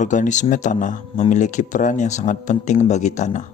Organisme tanah memiliki peran yang sangat penting bagi tanah.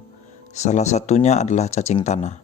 Salah satunya adalah cacing tanah.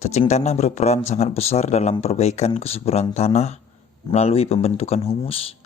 Cacing tanah berperan sangat besar dalam perbaikan kesuburan tanah melalui pembentukan humus,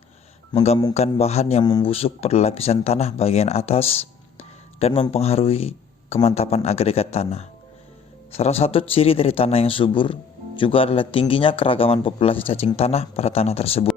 menggabungkan bahan yang membusuk pada lapisan tanah bagian atas, dan mempengaruhi kemantapan agregat tanah. Salah satu ciri dari tanah yang subur juga adalah tingginya keragaman populasi cacing tanah pada tanah tersebut.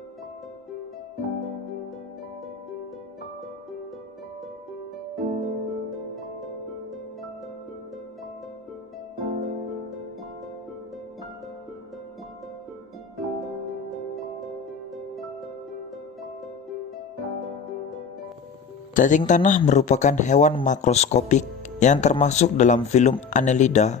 Cacing tanah merupakan hewan makroskopik yang termasuk dalam filum Annelida,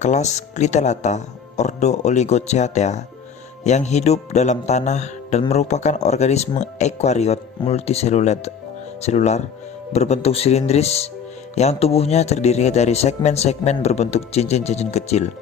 kelas Clitellata, ordo Oligochaeta, yang hidup dalam tanah dan merupakan organisme eukariot multiselular berbentuk silindris yang tubuhnya terdiri dari segmen-segmen berbentuk cincin-cincin kecil.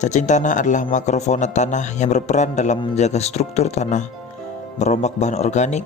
Cacing tanah adalah makrofauna tanah yang berperan dalam menjaga struktur tanah, merombak bahan organik,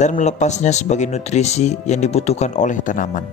dan melepasnya sebagai nutrisi yang dibutuhkan oleh tanaman.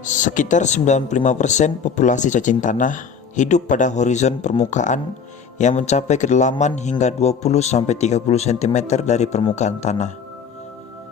Sekitar 95% populasi cacing tanah hidup pada horizon permukaan yang mencapai kedalaman hingga 20-30 cm dari permukaan tanah.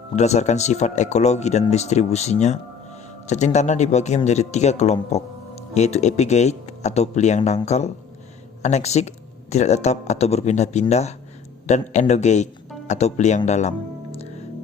Berdasarkan sifat ekologi dan distribusinya, cacing tanah dibagi menjadi 3 kelompok, yaitu epigeik atau peliang dangkal, aneksik tidak tetap atau berpindah-pindah, dan endogeik atau peliang dalam.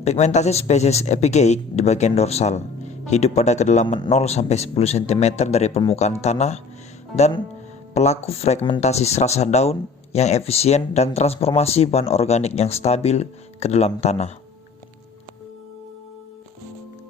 Pigmentasi spesies epigeik di bagian dorsal, hidup pada kedalaman 0-10 cm dari permukaan tanah, dan pelaku fragmentasi serasa daun yang efisien dan transformasi bahan organik yang stabil ke dalam tanah.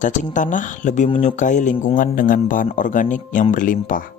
Cacing tanah lebih menyukai lingkungan dengan bahan organik yang berlimpah.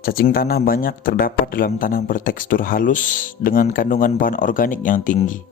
Cacing tanah banyak terdapat dalam tanah bertekstur halus dengan kandungan bahan organik yang tinggi.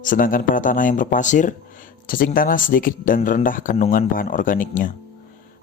Sedangkan pada tanah yang berpasir, cacing tanah sedikit dan rendah kandungan bahan organiknya.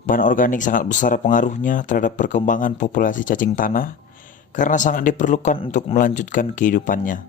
Bahan organik sangat besar pengaruhnya terhadap perkembangan populasi cacing tanah karena sangat diperlukan untuk melanjutkan kehidupannya.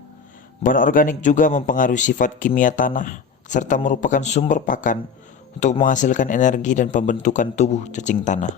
Bahan organik juga mempengaruhi sifat kimia tanah serta merupakan sumber pakan untuk menghasilkan energi dan pembentukan tubuh cacing tanah.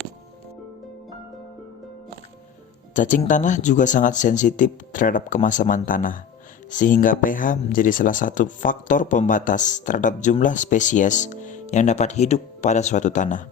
Cacing tanah juga sangat sensitif terhadap kemasaman tanah, sehingga pH menjadi salah satu faktor pembatas terhadap jumlah spesies yang dapat hidup pada suatu tanah.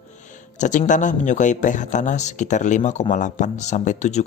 Cacing tanah menyukai pH tanah sekitar 5,8 sampai 7,2.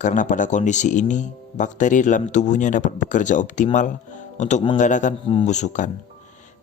Karena pada kondisi ini, bakteri dalam tubuhnya dapat bekerja optimal untuk mengadakan pembusukan.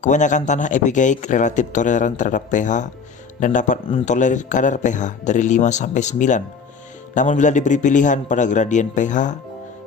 Kebanyakan tanah epigeik relatif toleran terhadap pH dan dapat mentolerir kadar pH dari 5 sampai 9. Namun bila diberi pilihan pada gradien pH,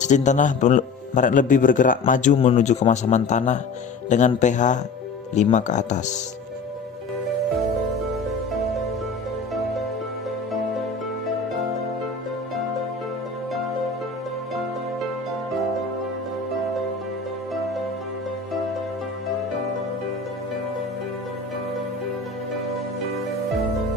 cacing tanah lebih bergerak maju menuju kemasaman tanah dengan pH 5 ke atas.